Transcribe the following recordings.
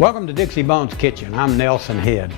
Welcome to Dixie Bones Kitchen. I'm Nelson Head.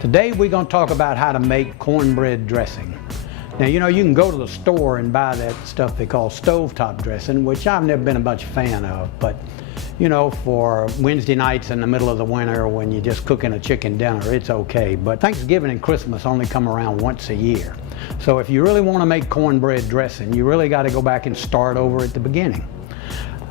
Today we're going to talk about how to make cornbread dressing. Now, you know, you can go to the store and buy that stuff they call stovetop dressing, which I've never been a much fan of, but you know, for Wednesday nights in the middle of the winter when you're just cooking a chicken dinner, it's okay. But Thanksgiving and Christmas only come around once a year. So if you really want to make cornbread dressing, you really got to go back and start over at the beginning.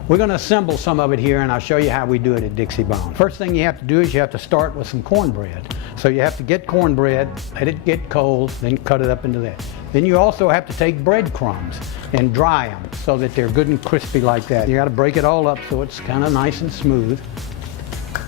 We're going to assemble some of it here, and I'll show you how we do it at Dixie Bones. First thing you have to do is you have to start with some cornbread. So you have to get cornbread, let it get cold, then cut it up into that. Then you also have to take breadcrumbs and dry them so that they're good and crispy like that. You got to break it all up so it's kind of nice and smooth.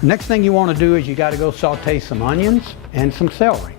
Next thing you want to do is you got to go saute some onions and some celery.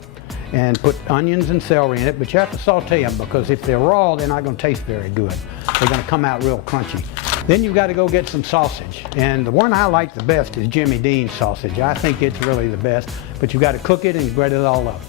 And put onions and celery in it, but you have to saute them because if they're raw, they're not going to taste very good. They're going to come out real crunchy. Then you've got to go get some sausage. And the one I like the best is Jimmy Dean's sausage. I think it's really the best, but you've got to cook it and bread it all up.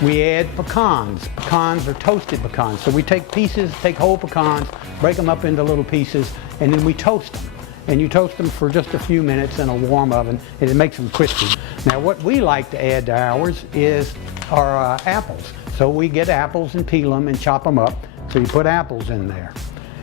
We add pecans. Pecans are toasted pecans. So we take pieces, take whole pecans, break them up into little pieces, and then we toast them. And you toast them for just a few minutes in a warm oven, and it makes them crispy. Now what we like to add to ours is our apples. So we get apples and peel them and chop them up. So you put apples in there.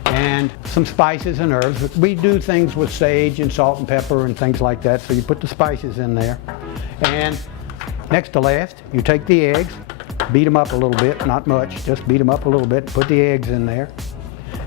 And some spices and herbs. We do things with sage and salt and pepper and things like that. So you put the spices in there. And next to last, you take the eggs, beat them up a little bit, not much, just beat them up a little bit, put the eggs in there.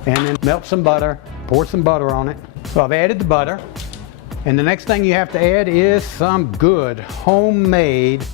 And then melt some butter, pour some butter on it. So I've added the butter. And the next thing you have to add is some good homemade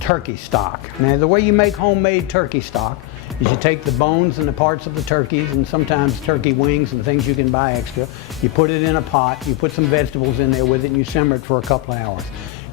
turkey stock. Now the way you make homemade turkey stock is you take the bones and the parts of the turkeys and sometimes turkey wings and things you can buy extra. You put it in a pot, you put some vegetables in there with it, and you simmer it for a couple of hours.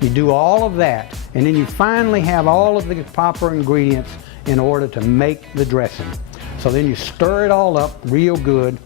You do all of that, and then you finally have all of the proper ingredients in order to make the dressing. So then you stir it all up real good,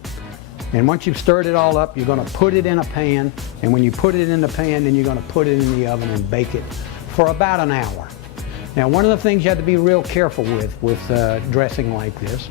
and once you've stirred it all up, you're going to put it in a pan, and when you put it in the pan, then you're going to put it in the oven and bake it for about an hour. Now, one of the things you have to be real careful with dressing like this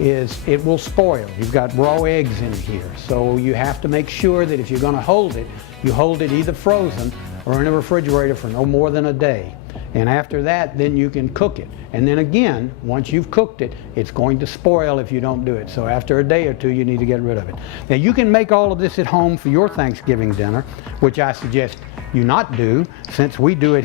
is it will spoil. You've got raw eggs in here, so you have to make sure that if you're going to hold it, you hold it either frozen or in a refrigerator for no more than a day. And after that, then you can cook it. And then again, once you've cooked it, it's going to spoil if you don't do it. So after a day or two, you need to get rid of it. Now, you can make all of this at home for your Thanksgiving dinner, which I suggest you not do, since we do it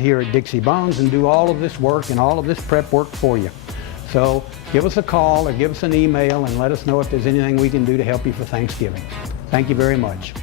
here at Dixie Bones and do all of this work and all of this prep work for you. So give us a call or give us an email and let us know if there's anything we can do to help you for Thanksgiving. Thank you very much.